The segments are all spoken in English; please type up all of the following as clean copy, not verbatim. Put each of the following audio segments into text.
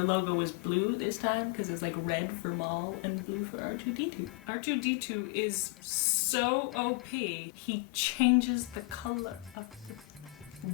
the logo was blue this time because it's like red for Maul and blue for R2-D2. R2-D2 is so OP, he changes the color of the...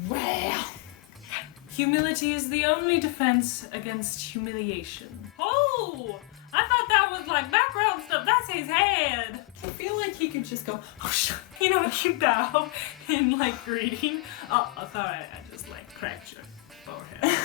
Wow! Humility is the only defense against humiliation. Oh! I thought that was like background stuff. That's his head. I feel like he could just go, oh, you know, you bow in like greeting. Oh, sorry, I just like cracked your forehead.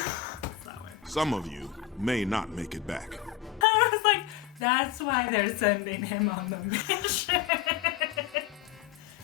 Sorry. Some of you may not make it back. I was like, that's why they're sending him on the mission.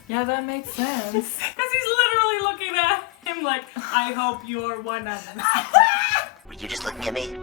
Yeah, that makes sense. Because he's literally looking at him like, I hope you're one of them. Were you just looking at me?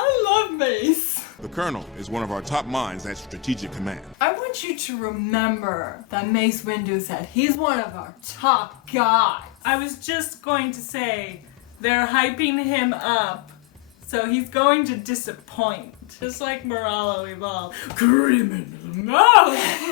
I love Mace. The Colonel is one of our top minds at Strategic Command. I want you to remember that Mace Windu said he's one of our top guys. I was just going to say, they're hyping him up, so he's going to disappoint. Just like Moralo evolved. Criminal mastermind!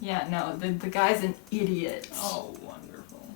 Yeah, no, the guy's an idiot. Oh, wonderful.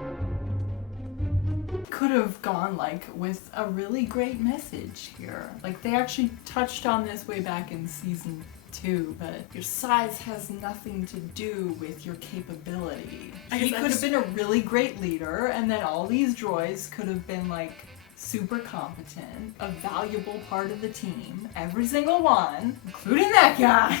Could have gone like with a really great message here. Like they actually touched on this way back in season 2, but your size has nothing to do with your capability. He could have been a really great leader, and then all these droids could have been like super competent, a valuable part of the team, every single one, including that guy.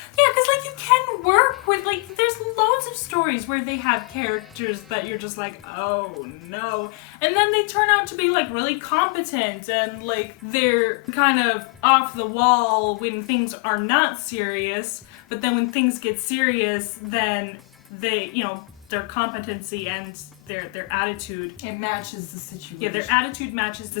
Yeah, because like you can work with like, there's loads of stories where they have characters that you're just like, oh no, and then they turn out to be like really competent and like they're kind of off the wall when things are not serious, but then when things get serious, then they, you know, their competency and their attitude, it matches the situation. Yeah, their attitude matches the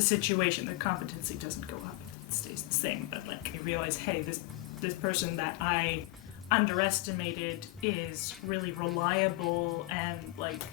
situation. Their competency doesn't go up; it stays the same. But like you realize, hey, this person that I underestimated is really reliable and like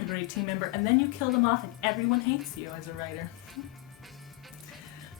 a great team member, and then you kill them off, and everyone hates you as a writer.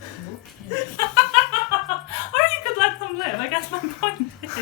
Okay. Or you could let them live. I guess my point is.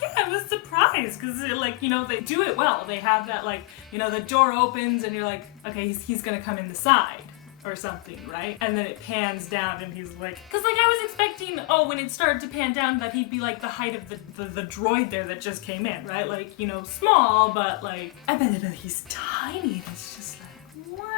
Yeah, I was surprised because like, you know, they do it well. They have that like, you know, the door opens and you're like, okay, he's gonna come in the side or something, right? And then it pans down and he's like, because like I was expecting, oh, when it started to pan down that he'd be like the height of the droid there that just came in, right? Like, you know, small, but like, and then he's tiny. It's just like, what?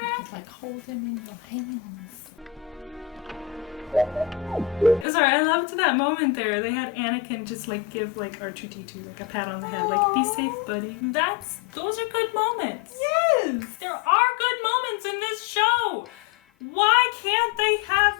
You could like hold him in your hands. Sorry, I loved that moment there. They had Anakin just like give like R2-D2 like a pat on the head, like be safe, buddy. Those are good moments. Yes! There are good moments in this show. Why can't they have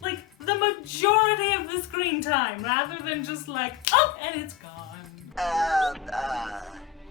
like the majority of the screen time rather than just like, oh, and it's gone.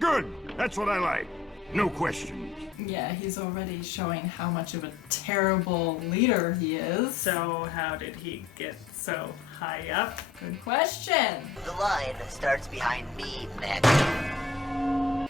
Good. That's what I like. No questions. Yeah, he's already showing how much of a terrible leader he is. So how did he get so high up? Good question. The line starts behind me, man.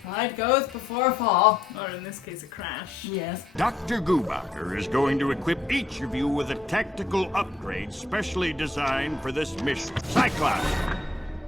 Pride goes before a fall. Or in this case, a crash. Yes. Dr. Goobacher is going to equip each of you with a tactical upgrade specially designed for this mission. Cyclops,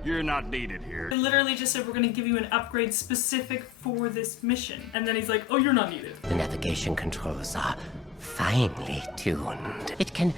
you're not needed here. They literally just said we're gonna give you an upgrade specific for this mission. And then he's like, oh, you're not needed. The navigation controls are finely tuned. It can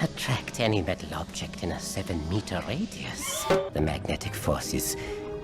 attract any metal object in a 7-meter radius. The magnetic force is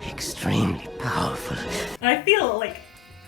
extremely powerful. I feel like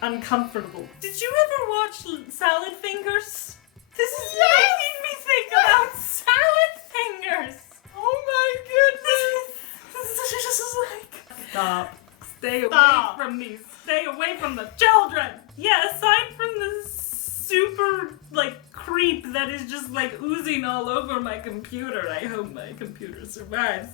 uncomfortable. Did you ever watch Salad Fingers? This is making me think about Salad Fingers. Oh my goodness! This is just like, stop. Stay away from me. Stay away from the children. Yeah, aside from the super like creep that is just like oozing all over my computer. I hope my computer survives.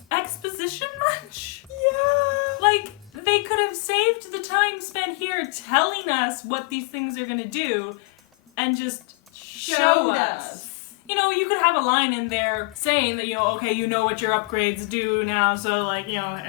Exposition much? Yeah! Like, they could have saved the time spent here telling us what these things are gonna do and just show us. You know, you could have a line in there saying that, you know, okay, you know what your upgrades do now, so like, you know,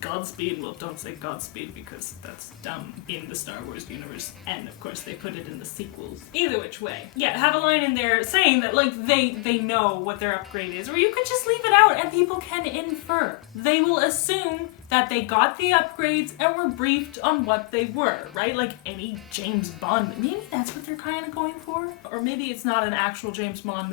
Godspeed. Well, don't say Godspeed because that's dumb in the Star Wars universe. And of course they put it in the sequels. Either which way. Yeah, have a line in there saying that like they know what their upgrade is. Or you could just leave it out and people can infer. They will assume that they got the upgrades and were briefed on what they were, right? Like any James Bond. Maybe that's what they're kind of going for. Or maybe it's not an actual James Bond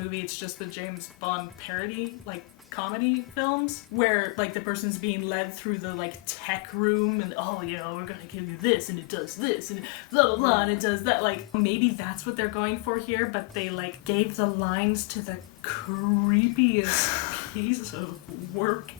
movie, it's just the James Bond parody, like comedy films where like the person's being led through the like tech room and we're gonna give you this and it does this and blah blah blah and it does that. Like maybe that's what they're going for here, but they like gave the lines to the creepiest piece of work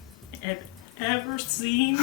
I've ever seen.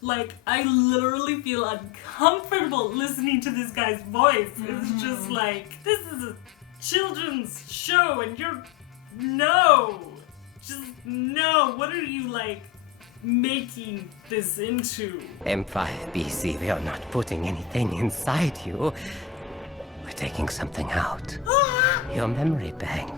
Like I literally feel uncomfortable listening to this guy's voice. It's just like, this is a children's show and no, what are you like making this into? M5 BC, we are not putting anything inside you. We're taking something out. Your memory banks.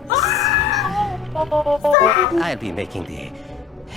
I'll be making the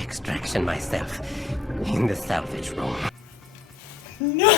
extraction myself in the salvage room. No!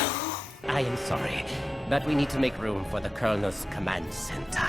I am sorry, but we need to make room for the Colonel's command center.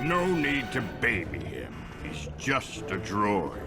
No need to baby him. He's just a droid.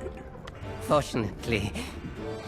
Fortunately,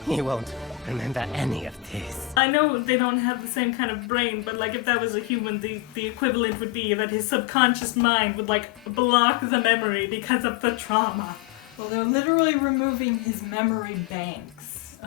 he won't remember any of this. I know they don't have the same kind of brain, but like if that was a human, the equivalent would be that his subconscious mind would like block the memory because of the trauma. Well, they're literally removing his memory banks.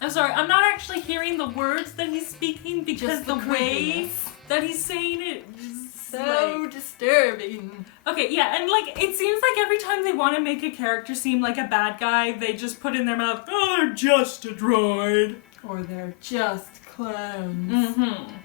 I'm sorry, I'm not actually hearing the words that he's speaking because Just the way creepiness. that he's saying it is So disturbing. Okay, yeah, and like it seems like every time they want to make a character seem like a bad guy, they just put in their mouth, "Oh, they're just a droid." Or they're just clones.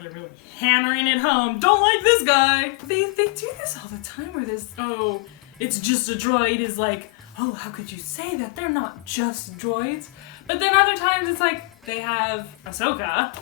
They're really hammering it home. Don't like this guy. They do this all the time where this, "Oh, it's just a droid" is like, "Oh, how could you say that? They're not just droids." But then other times it's like they have Ahsoka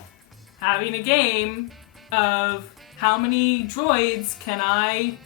having a game of how many droids can I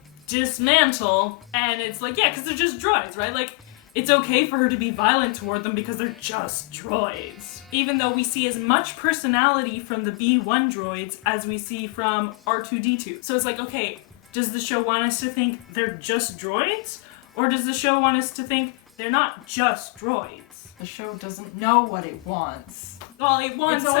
dismantle? And it's like, yeah, because they're just droids, right? Like, it's okay for her to be violent toward them because they're just droids. Even though we see as much personality from the B1 droids as we see from R2-D2. So it's like, okay, does the show want us to think they're just droids? Or does the show want us to think they're not just droids? The show doesn't know what it wants. Well, it wants It's us...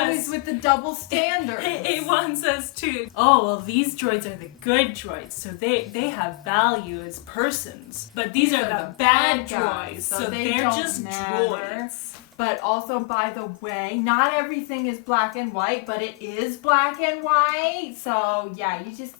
always with the double standards. It wants us to, oh, well, these droids are the good droids, so they have value as persons. But these are the bad droids, so they're don't just matter. droids. But also, by the way, not everything is black and white, but it is black and white. So, yeah, you just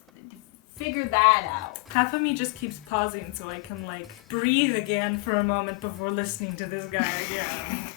figure that out. Half of me just keeps pausing so I can, like, breathe again for a moment before listening to this guy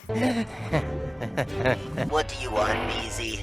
again. What do you want, BZ?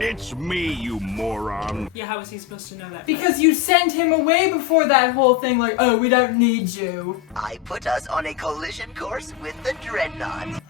It's me, you moron. Yeah, how was he supposed to know that? Because you sent him away before that whole thing, like, oh, we don't need you. I put us on a collision course with the Dreadnought.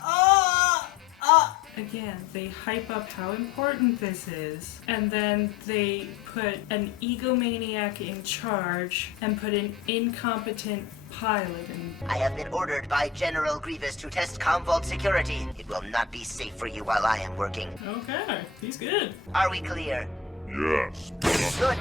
Again, they hype up how important this is, and then they put an egomaniac in charge and put an incompetent pilot in. I have been ordered by General Grievous to test Comvault security. It will not be safe for you while I am working. Okay, he's good. Are we clear? Yes. Good.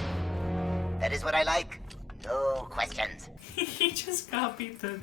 That is what I like. No questions. He just copied the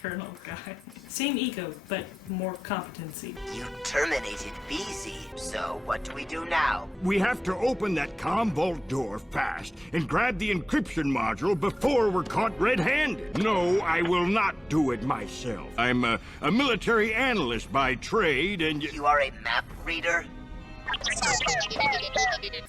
Colonel guy. Same ego, but more competency. You terminated BZ. So what do we do now? We have to open that Comvault door fast and grab the encryption module before we're caught red-handed. No, I will not do it myself. I'm a military analyst by trade and... You are a map reader?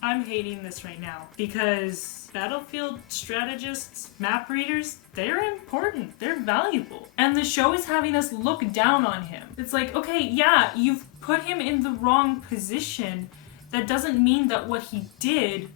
I'm hating this right now because battlefield strategists, map readers, they're important, they're valuable. And the show is having us look down on him. It's like, okay, yeah, you've put him in the wrong position. That doesn't mean that what he did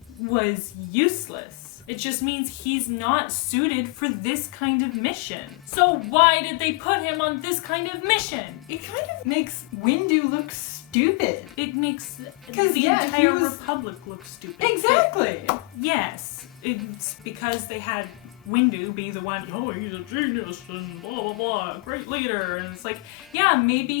was useless. It just means he's not suited for this kind of mission. So why did they put him on this kind of mission? It kind of makes Windu look stupid. stupid. It makes 'Cause, the yeah, he entire was- Republic look stupid. Exactly. Yes, it's because they had Windu be the one, oh, he's a genius and blah blah blah, great leader, and it's like, yeah, maybe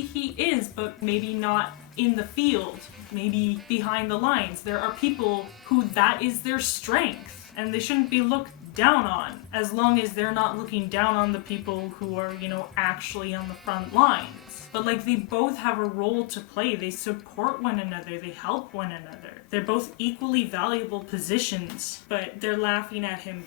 he is, but maybe not in the field, maybe behind the lines. There are people who that is their strength, and they shouldn't be looked down on, as long as they're not looking down on the people who are, you know, actually on the front lines. But like, they both have a role to play. They support one another. They help one another. They're both equally valuable positions, but they're laughing at him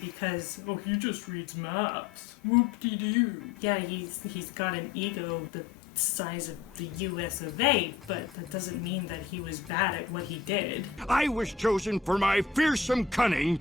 because, oh, he just reads maps. Whoop-de-doo. Yeah, he's got an ego the size of the US of A, but that doesn't mean that he was bad at what he did. I was chosen for my fearsome cunning,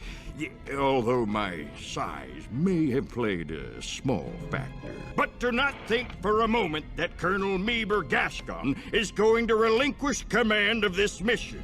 although my size may have played a small factor. But do not think for a moment that Colonel Meeber Gascon is going to relinquish command of this mission.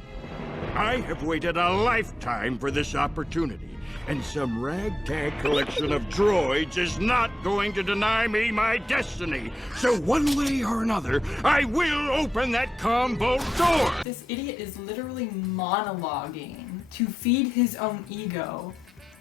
I have waited a lifetime for this opportunity, and some ragtag collection of droids is not going to deny me my destiny. So one way or another, I will open that comm vault door. This idiot is literally monologuing to feed his own ego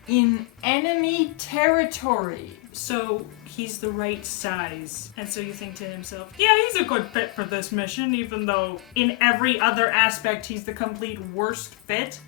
in enemy territory. So he's the right size, and so you think to himself, yeah, he's a good fit for this mission, even though in every other aspect he's the complete worst fit.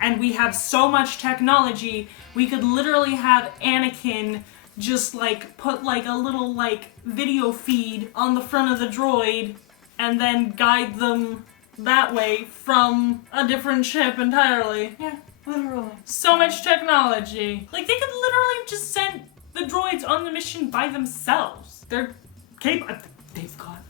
And we have so much technology, we could literally have Anakin just like put like a little like video feed on the front of the droid and then guide them that way from a different ship entirely. Yeah, literally. So much technology. Like, they could literally just send the droids on the mission by themselves. They're capable. They've got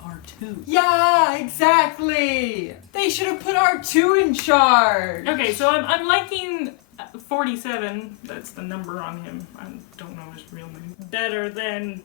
R2. Yeah, exactly. They should have put R2 in charge. Okay, so I'm liking 47, that's the number on him, I don't know his real name, better than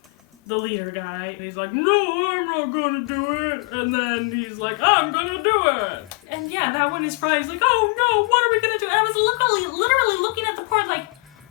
the leader guy. He's like, no, I'm not gonna do it, and then he's like, I'm gonna do it. And yeah, that one is Fry. He's like, oh no, what are we gonna do? And I was literally looking at the port like,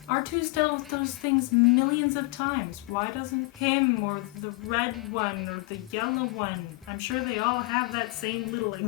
R2's dealt with those things millions of times. Why doesn't him or the red one or the yellow one? I'm sure they all have that same little like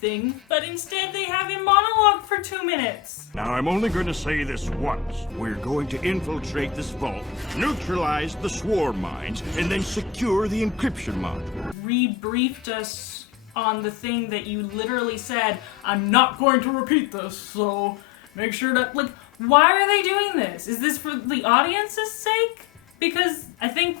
thing. But instead they have him monologue for 2 minutes. Now, I'm only going to say this once. We're going to infiltrate this vault, neutralize the swarm mines, and then secure the encryption module. Rebriefed us on the thing that you literally said, I'm not going to repeat this, so make sure that, like, why are they doing this? Is this for the audience's sake? Because I think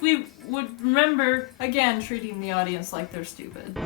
we would remember... Again, treating the audience like they're stupid.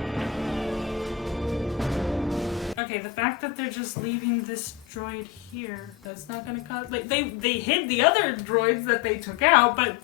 Okay, the fact that they're just leaving this droid here, that's not gonna cause... Like, they hid the other droids that they took out, but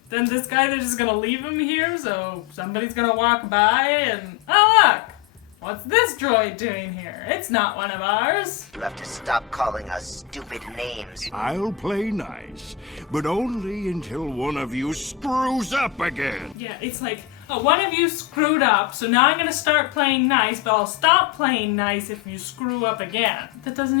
then this guy, they're just gonna leave him here, so somebody's gonna walk by and... Oh, look! What's this droid doing here? It's not one of ours. You have to stop calling us stupid names. I'll play nice, but only until one of you screws up again. Yeah, it's like, oh, one of you screwed up, so now I'm gonna start playing nice, but I'll stop playing nice if you screw up again. That doesn't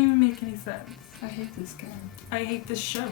even make any sense. I hate this guy. I hate this show.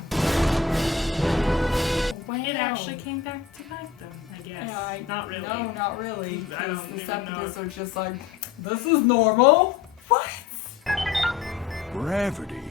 Wow. It actually came back to bite them, I guess. Yeah, not really. No, not really. I don't The even know. Separatists are just like, this is normal. What? Gravity.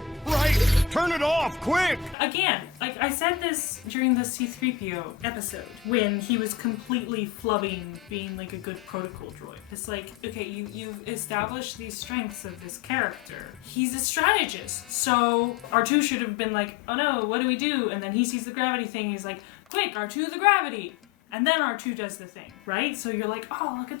Right! Turn it off, quick! Again, like I said this during the C-3PO episode, when he was completely flubbing being like a good protocol droid. It's like, okay, you've established these strengths of this character. He's a strategist, so R2 should have been like, oh no, what do we do? And then he sees the gravity thing, he's like, quick, R2 the gravity! And then R2 does the thing, right? So you're like, oh, look at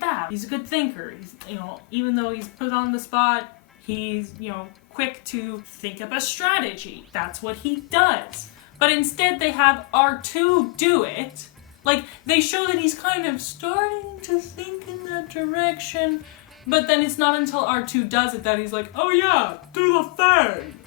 that. He's a good thinker. He's, you know, even though he's put on the spot, he's, you know, quick to think up a strategy. That's what he does. But instead they have R2 do it. Like, they show that he's kind of starting to think in that direction, but then it's not until R2 does it that he's like, oh yeah, do the thing.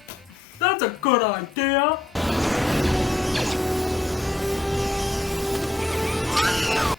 That's a good idea.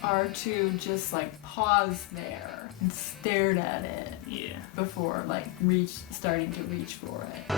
R2 just like paused there and stared at it. Yeah. Before like starting to reach for it.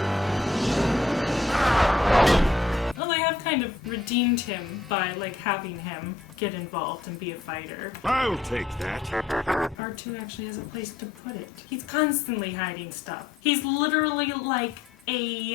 Well, they have kind of redeemed him by like having him get involved and be a fighter. I'll take that. R2 actually has a place to put it. He's constantly hiding stuff. He's literally like a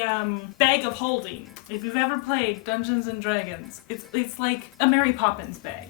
bag of holding. If you've ever played Dungeons and Dragons, it's like a Mary Poppins bag.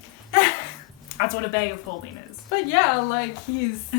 That's what a bag of holding is. But yeah, like he's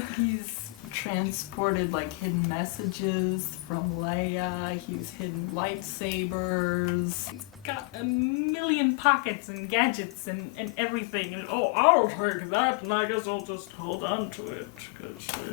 transported like hidden messages from Leia. He's hidden lightsabers. He's got a million pockets and gadgets and everything. And I'll take that, and I guess I'll just hold on to it.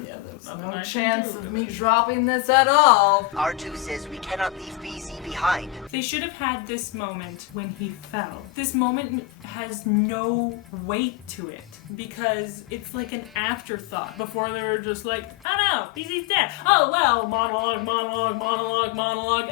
Yeah, there's nothing no I can chance do of with me it. dropping this at all. R2 says we cannot leave BZ behind. They should have had this moment when he fell. This moment has no weight to it because it's like an afterthought. Before they were just like, oh no, BZ's dead. Oh well, monologue,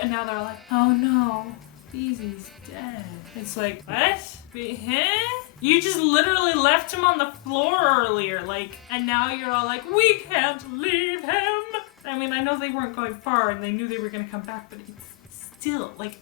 and now they're like, oh no, BZ's dead. It's like, what? Huh? You just literally left him on the floor earlier, like, and now you're all like, we can't leave him. I mean, I know they weren't going far and they knew they were gonna come back, but it's still, like,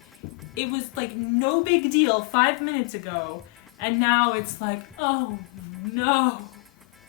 it was like no big deal 5 minutes ago, and now it's like, oh no,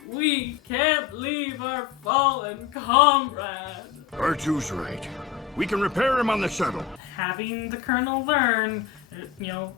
we can't leave our fallen comrade. R2's right. We can repair him on the shuttle. Having the Colonel learn,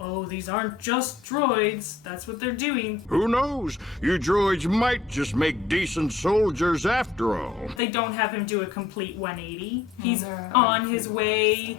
oh, these aren't just droids, that's what they're doing. Who knows? You droids might just make decent soldiers after all. They don't have him do a complete 180. He's They're on his way,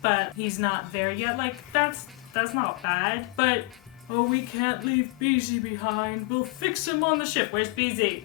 but he's not there yet. Like, that's not bad. But, oh, we can't leave BZ behind. We'll fix him on the ship. Where's BZ?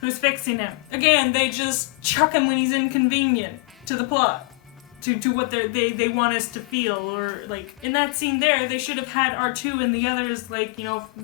Who's fixing him? Again, they just chuck him when he's inconvenient to the plot. To what they want us to feel, or like in that scene there, they should have had R2 and the others like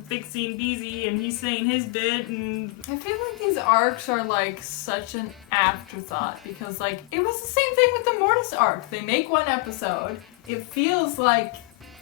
fixing BZ and he's saying his bit, and I feel like these arcs are like such an afterthought because like it was the same thing with the Mortis arc. They make one episode, it feels like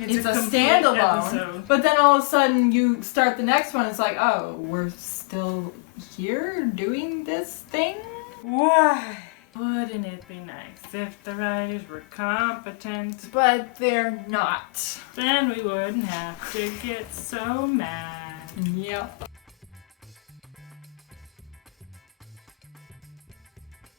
it's a complete standalone, episode. but then all of a sudden you start the next one, it's like, oh, we're still here doing this thing? Why? Wouldn't it be nice if the writers were competent? But they're not. Then we wouldn't have to get so mad. Yep.